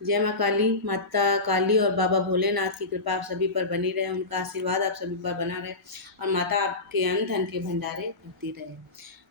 जय माँ काली। माता काली और बाबा भोलेनाथ की कृपा आप सभी पर बनी रहे, उनका आशीर्वाद आप सभी पर बना रहे और माता आपके अन्न धन के भंडारे भरती रहे।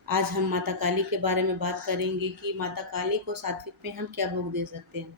आज हम माता काली के बारे में बात करेंगे कि माता काली को सात्विक में हम क्या भोग दे सकते हैं,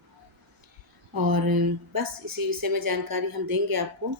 और बस इसी विषय में जानकारी हम देंगे आपको।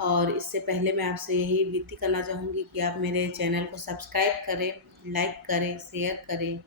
और इससे पहले मैं आपसे यही विनती करना चाहूँगी कि आप मेरे चैनल को सब्सक्राइब करें, लाइक करें, शेयर करें,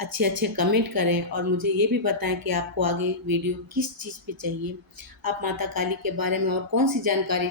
अच्छे अच्छे कमेंट करें और मुझे ये भी बताएं कि आपको आगे वीडियो किस चीज़ पे चाहिए। आप माता काली के बारे में और कौन सी जानकारी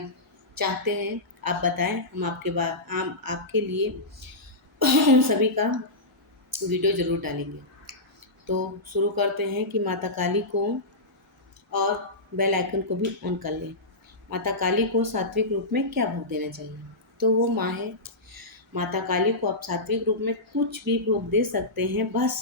चाहते हैं, आप बताएं। हम आपके लिए उन सभी का वीडियो ज़रूर डालेंगे। तो शुरू करते हैं कि माता काली को और बेल आइकन को भी ऑन कर लें। माता काली को सात्विक रूप में क्या भोग देना चाहिए? तो वो माँ है। माता काली को आप सात्विक रूप में कुछ भी भोग दे सकते हैं, बस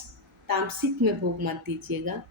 तामसिक में भोग मत दीजिएगा।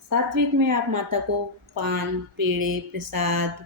सात्विक में आप माता को पान, पेड़े, प्रसाद,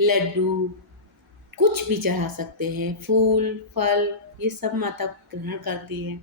लड्डू कुछ भी चढ़ा सकते हैं। फूल, फल, ये सब माता ग्रहण करती है।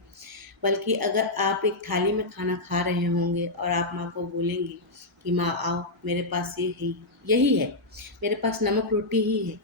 बल्कि अगर आप एक थाली में खाना खा रहे होंगे और आप माँ को बोलेंगे कि माँ आओ, मेरे पास ये है, यही है, मेरे पास नमक रोटी ही है,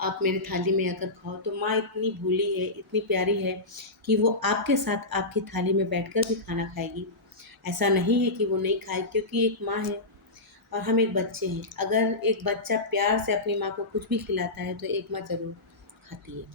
आप मेरी थाली में आकर खाओ, तो माँ इतनी भोली है, इतनी प्यारी है कि वो आपके साथ आपकी थाली में बैठकर भी खाना खाएगी। ऐसा नहीं है कि वो नहीं खाए, क्योंकि एक माँ है और हम एक बच्चे हैं। अगर एक बच्चा प्यार से अपनी माँ को कुछ भी खिलाता है तो एक माँ ज़रूर खाती है।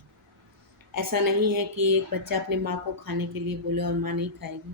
ऐसा नहीं है कि एक बच्चा अपनी माँ को खाने के लिए बोले और माँ नहीं खाएगी।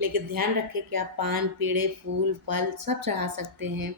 लेकिन ध्यान रखें कि आप पान, पेड़े, फूल, फल सब चढ़ा सकते हैं,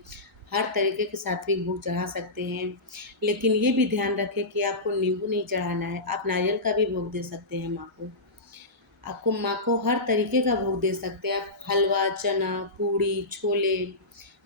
हर तरीके के सात्विक भोग चढ़ा सकते हैं। लेकिन ये भी ध्यान रखें कि आपको नींबू नहीं चढ़ाना है। आप नारियल का भी भोग दे सकते हैं माँ को। आपको माँ को हर तरीके का भोग दे सकते हैं। आप हलवा, चना, पूड़ी, छोले,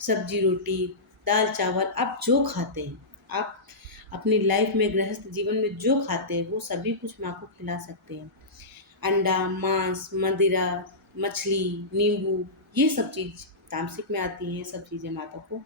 सब्जी, रोटी, दाल, चावल, आप जो खाते हैं, आप अपनी लाइफ में, गृहस्थ जीवन में जो खाते हैं वो सभी कुछ माँ को खिला सकते हैं। अंडा, मांस, मदिरा, मछली, नींबू, ये सब चीज़ तामसिक में आती हैं। सब चीज़ें माता को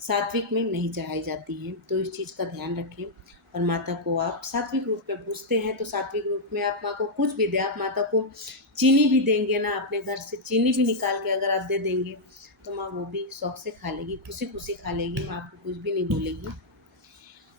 सात्विक में नहीं चढ़ाई जाती हैं, तो इस चीज़ का ध्यान रखें। और माता को आप सात्विक रूप में पूजते हैं तो सात्विक रूप में आप माँ को कुछ भी दें। आप माता को चीनी भी देंगे ना, अपने घर से चीनी भी निकाल के अगर आप दे देंगे तो माँ वो भी शौक से खा लेगी, खुशी खुशी खा लेगी, माँ आपको कुछ भी नहीं बोलेगी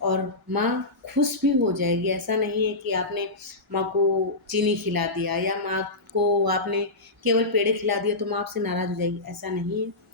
और माँ खुश भी हो जाएगी। ऐसा नहीं है कि आपने माँ को चीनी खिला दिया या माँ को आपने केवल पेड़े खिला दिया तो माँ आपसे नाराज़ हो जाएगी, ऐसा नहीं है।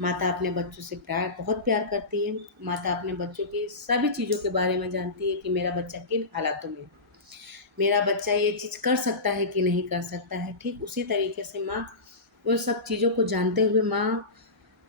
माता अपने बच्चों से बहुत प्यार करती है। माता अपने बच्चों की सभी चीज़ों के बारे में जानती है कि मेरा बच्चा किन हालातों में है, मेरा बच्चा ये चीज़ कर सकता है कि नहीं कर सकता है। ठीक उसी तरीके से माँ उन सब चीज़ों को जानते हुए माँ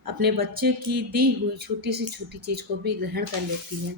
अपने बच्चे की दी हुई छोटी से छोटी चीज़ को भी ग्रहण कर लेती है।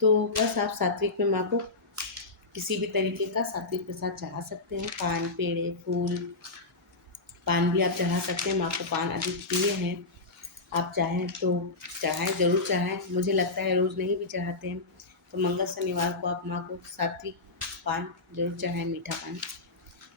तो बस आप सात्विक में माँ को किसी भी तरीके का सात्विक प्रसाद चढ़ा सकते हैं। पान, पेड़े, फूल, पान भी आप चढ़ा सकते हैं। माँ को पान अधिक प्रिय है, आप चाहें तो चढ़ाएँ, ज़रूर चढ़ाएँ। मुझे लगता है रोज़ नहीं भी चढ़ाते हैं, तो मंगल शनिवार को आप माँ को सात्विक पान ज़रूर चढ़ाएँ, मीठा पान।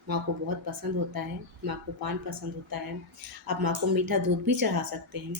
माँ को बहुत पसंद होता है, माँ को पान पसंद होता है। आप माँ को मीठा दूध भी चढ़ा सकते हैं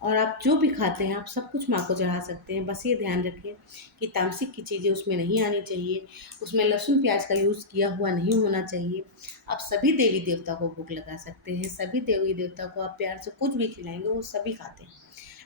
और आप जो भी खाते हैं आप सब कुछ माँ को चढ़ा सकते हैं। बस ये ध्यान रखें कि तामसिक की चीज़ें उसमें नहीं आनी चाहिए, उसमें लहसुन प्याज का यूज़ किया हुआ नहीं होना चाहिए। आप सभी देवी देवता को भोग लगा सकते हैं, सभी देवी देवता को आप प्यार से कुछ भी खिलाएंगे वो सभी खाते हैं,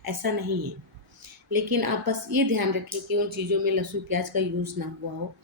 ऐसा नहीं है। लेकिन आप बस ये ध्यान रखें कि उन चीज़ों में लहसुन प्याज का यूज़ ना हुआ हो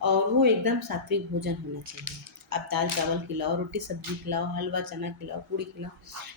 और वो एकदम सात्विक भोजन होना चाहिए। आप दाल चावल खिलाओ, रोटी सब्जी खिलाओ, हलवा चना खिलाओ, पूड़ी खिलाओ,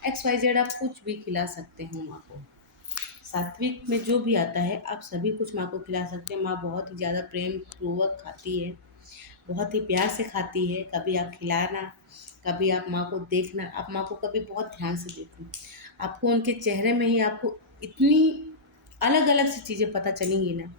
एक्स वाई जेड आप कुछ भी खिला सकते हो माँ को। सात्विक में जो भी आता है आप सभी कुछ माँ को खिला सकते हैं। माँ बहुत ही ज़्यादा प्रेम पूर्वक खाती है, बहुत ही प्यार से खाती है। कभी आप खिलाना, कभी आप माँ को देखना, आप माँ को कभी बहुत ध्यान से देखना, आपको उनके चेहरे में ही आपको इतनी अलग अलग सी चीज़ें पता चलेंगी ना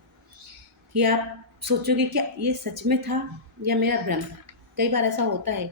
कि आप सोचोगे क्या ये सच में था या मेरा भ्रम था। कई बार ऐसा होता है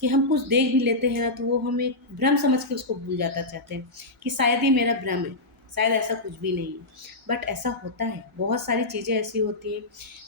कि हम कुछ देख भी लेते हैं ना तो वो हम एक भ्रम समझ के उसको भूल जाता चाहते हैं कि शायद ही मेरा भ्रम है, शायद ऐसा कुछ भी नहीं है। बट ऐसा होता है, बहुत सारी चीज़ें ऐसी होती हैं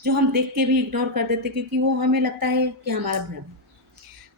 जो हम देख के भी इग्नोर कर देते क्योंकि वो हमें लगता है कि हमारा भ्रम है।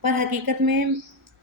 पर हकीकत में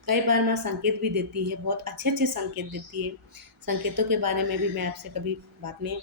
कई बार माँ संकेत भी देती है, बहुत अच्छे अच्छे संकेत देती है। संकेतों के बारे में भी मैं आपसे कभी बाद में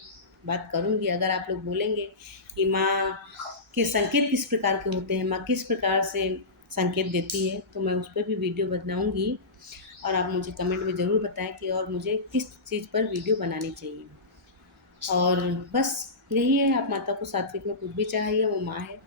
बात करूँगी। अगर आप लोग बोलेंगे कि माँ के संकेत किस प्रकार के होते हैं, माँ किस प्रकार से संकेत देती है, तो मैं उस पर भी वीडियो बनाऊँगी। और आप मुझे कमेंट में ज़रूर बताएं कि और मुझे किस चीज़ पर वीडियो बनानी चाहिए। और बस यही है, आप माता को सात्विक में कुछ भी चाहिए, वो माँ है,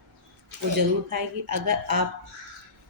वो ज़रूर खाएगी। अगर आप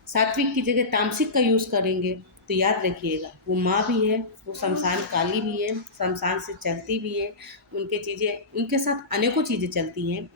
सात्विक की जगह तामसिक का यूज़ करेंगे तो याद रखिएगा, वो माँ भी है, वो शमशान काली भी है, शमशान से चलती भी है, उनके साथ अनेकों चीज़ें चलती हैं।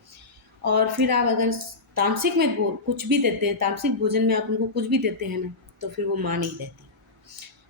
और फिर आप अगर तामसिक में कुछ भी देते हैं, तामसिक भोजन में आप उनको कुछ भी देते हैं ना, तो फिर वो माँ नहीं रहती,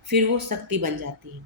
फिर वो शक्ति बन जाती है।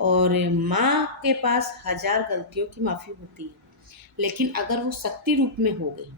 और माँ के पास हजार गलतियों की माफ़ी होती है, लेकिन अगर वो शक्ति रूप में हो गई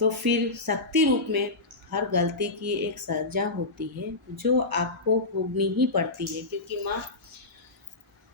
तो फिर शक्ति रूप में हर गलती की एक सजा होती है, जो आपको भोगनी ही पड़ती है। क्योंकि माँ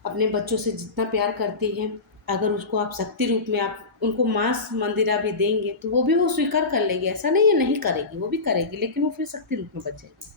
अपने बच्चों से जितना प्यार करती है, अगर उसको आप शक्ति रूप में आप उनको मांस मंदिरा भी देंगे तो वो स्वीकार कर लेगी। ऐसा नहीं है नहीं करेगी, वो भी करेगी, लेकिन वो फिर शक्ति रूप में बच जाएगी।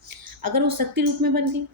अगर वो शक्ति रूप में बन गई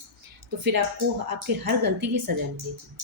तो फिर आपको आपके हर गलती की सजा मिलेगी।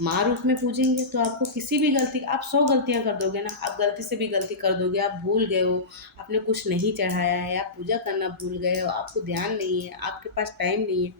माँ रूप में पूजेंगे तो आपको किसी भी गलती, आप 100 गलतियाँ कर दोगे ना, आप गलती से भी गलती कर दोगे, आप भूल गए हो, आपने कुछ नहीं चढ़ाया है, आप पूजा करना भूल गए हो, आपको ध्यान नहीं है, आपके पास टाइम नहीं है,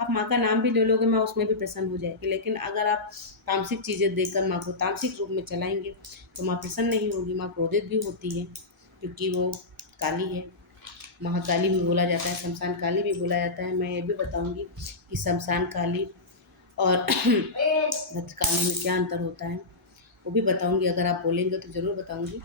आप माँ का नाम भी ले लोगे, माँ उसमें भी प्रसन्न हो जाएगी। लेकिन अगर आप तामसिक चीज़ें देकर माँ को तामसिक रूप में चलाएंगे तो माँ प्रसन्न नहीं होगी, माँ क्रोधित भी होती है, क्योंकि वो काली है। महाकाली भी बोला जाता है, शमशान काली भी बोला जाता है। मैं ये भी बताऊंगी कि शमशान काली और भद्रकाली में क्या अंतर होता है, वो भी बताऊंगी। अगर आप बोलेंगे तो ज़रूर बताऊंगी।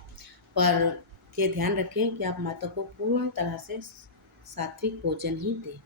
पर ये ध्यान रखें कि आप माता को पूर्ण तरह से सात्विक भोजन ही दें।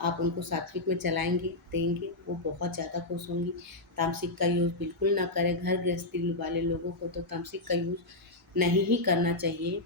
आप उनको सात्विक में चलाएंगे, देंगे, वो बहुत ज़्यादा खुश होंगी। तामसिक का यूज़ बिल्कुल ना करें। घर गृहस्थी वाले लोगों को तो तामसिक का यूज़ नहीं ही करना चाहिए।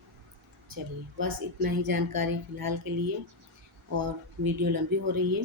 चलिए, बस इतना ही जानकारी फ़िलहाल के लिए, और वीडियो लंबी हो रही है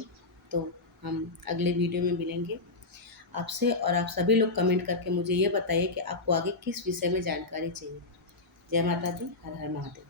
तो हम अगले वीडियो में मिलेंगे आपसे। और आप सभी लोग कमेंट करके मुझे ये बताइए कि आपको आगे किस विषय में जानकारी चाहिए। जय माता दी, हर हर महादेव।